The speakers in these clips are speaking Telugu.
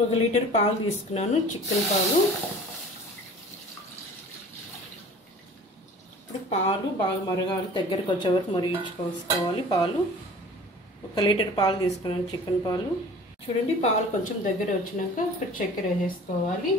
1 లీటర్ పాలు తీసుకున్నాను, చికెన్ పాలు. ఇప్పుడు పాలు బాగా మరగాలి, దగ్గరికి వచ్చే వరకు మరిగించుకోవాలి పాలు. 1 లీటర్ పాలు తీసుకున్నాను, చికెన్ పాలు. చూడండి, పాలు కొంచెం దగ్గర వచ్చినాక ఇక్కడ చక్కెర వేసేసుకోవాలి.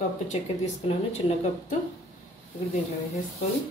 కప్పు చక్కెర తీసుకున్నాను, చిన్న కప్పుతో. ఇప్పుడు దీంట్లో వేసేసుకొని,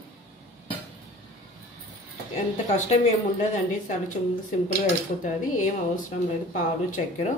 ఎంత కష్టం ఏమి ఉండదండి, చాలా సింపుల్గా అయిపోతుంది, ఏం అవసరం లేదు. పాలు, చక్కెర,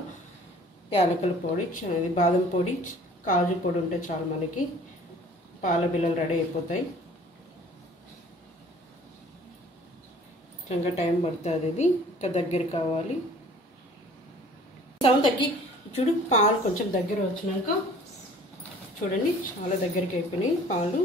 యాలకుల పొడి, బాదం పొడి, కాజు పొడి ఉంటే చాలు మనకి. పాల బిళ్ళలు రెడీ అయిపోతాయి. ఇంకా టైం పడుతుంది, ఇది ఇంకా దగ్గర కావాలి. సౌండ్ తగ్గి చూడు, పాలు కొంచెం దగ్గర వచ్చినాక చూడండి, చాలా దగ్గరికి అయిపోయినాయి పాలు.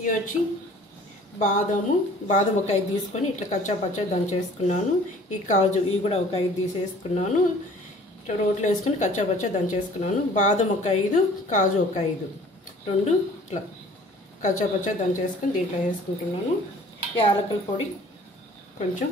ఇవి వచ్చి బాదం 1 5 తీసుకొని ఇట్లా కచ్చా పచ్చా దంచేసుకున్నాను. ఈ కాజు ఇవి కూడా 1 5 తీసేసుకున్నాను. ఇట్లా రోట్లో వేసుకొని కచ్చా పచ్చా దంచేసుకున్నాను. బాదం 1 5, కాజు 1 5, 2 ఇట్లా కచ్చా పచ్చా దంచేసుకొని దీంట్లో వేసుకుంటున్నాను. యాలకుల పొడి కొంచెం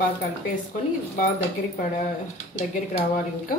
బాగా కలిపేసుకొని బాగా దగ్గరికి రావాలి. ఇంకా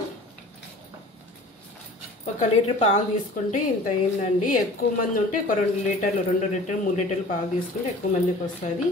1 లీటర్ పాలు తీసుకుంటే ఇంత అయిందండి. ఎక్కువ మంది ఉంటే ఒక 2 లీటర్లు 2 లీటర్లు 3 లీటర్లు పాలు తీసుకుంటే ఎక్కువ మందికి వస్తుంది.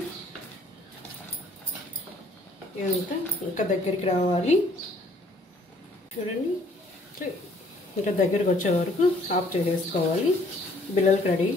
ఇదంతా ఇంకా దగ్గరికి రావాలి. చూడండి, ఇంకా దగ్గరికి వచ్చే వరకు ఆఫ్ చేసేసుకోవాలి. బిళ్ళలు రెడీ.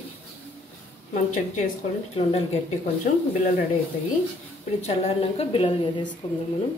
మనం చెక్ చేసుకోండి, ఇట్లా ఉండాలి గట్టి, కొంచెం బిళ్ళలు రెడీ అవుతాయి. ఇప్పుడు చల్లారినాక బిళ్ళలు చేసేసుకుందాం. మనం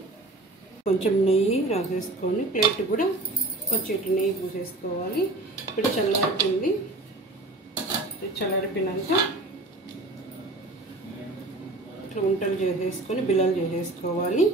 కొంచెం నెయ్యి రాసేసుకొని ప్లేట్ కూడా కొంచెం ఇట్లా నెయ్యి పూసేసుకోవాలి. ఇప్పుడు చల్లారిపోయింది. చల్లారిపోయినాక ఇట్లా ఉంటలు చేసేసుకొని బిళ్ళలు చేసేసుకోవాలి.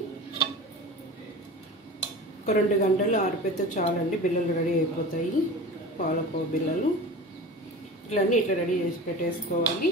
ఒక 2 గంటలు ఆరిపోతే చాలండి, బిళ్ళలు రెడీ అయిపోతాయి. పాలకో బిళ్ళలు ఇట్లన్నీ ఇట్లా రెడీ చేసి పెట్టేసుకోవాలి.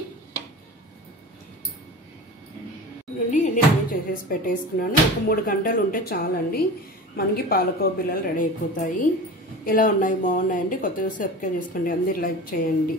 అన్నీ రెడీ చేసేసి పెట్టేసుకున్నాను. ఒక 3 గంటలు ఉంటే చాలండి, మనకి పాలకో బిళ్ళలు రెడీ అయిపోతాయి. ఎలా ఉన్నాయి, బాగున్నాయండి? కొత్తగా సబ్స్క్రైబ్ చేసుకోండి, అందరు లైక్ చేయండి.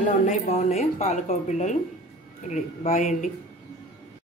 ఎలా ఉన్నాయి, బాగున్నాయా పాలకో బిళ్ళలు రెడీ? బాయ్ అండి.